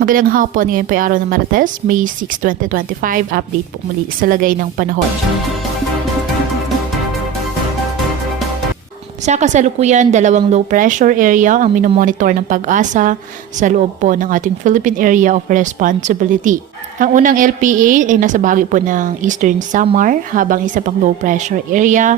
Magandang hapon, ngayon po ay araw ng Martes, May 6, 2025. Update po muli sa lagay ng panahon. Sa kasalukuyan, dalawang low pressure area ang minomonitor ng Pag-asa sa loob po ng ating Philippine Area of Responsibility. Ang unang LPA ay nasa bahagi po ng Eastern Samar, habang isa pang low pressure area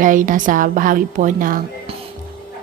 ay nasa bahagi po ng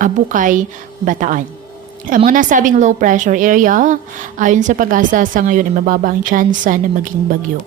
Abukay, Bataan. Ang mga nasabing low pressure area, ayon sa Pag-asa, sa ngayon ay mababa ang tsansa na maging bagyo.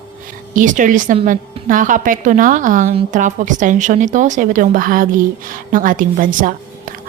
Easterlies naman, nakaka-apekto na ang trough extension nito sa iba't ibang bahagi ng ating bansa.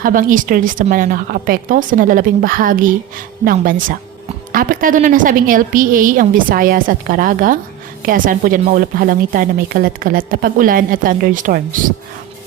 Habang easterlies naman ang nakaka-apekto sa nalalabing bahagi ng bansa. Apektado na nasabing LPA ang Visayas at Caraga, kaya saan po dyan maulap na halangitan na may kalat-kalat na pag-ulan at thunderstorms.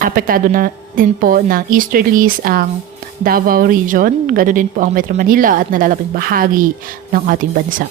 Apektado na din po ng easterlies ang Davao Region, ganoon din po ang Metro Manila at nalalabing bahagi ng ating bansa.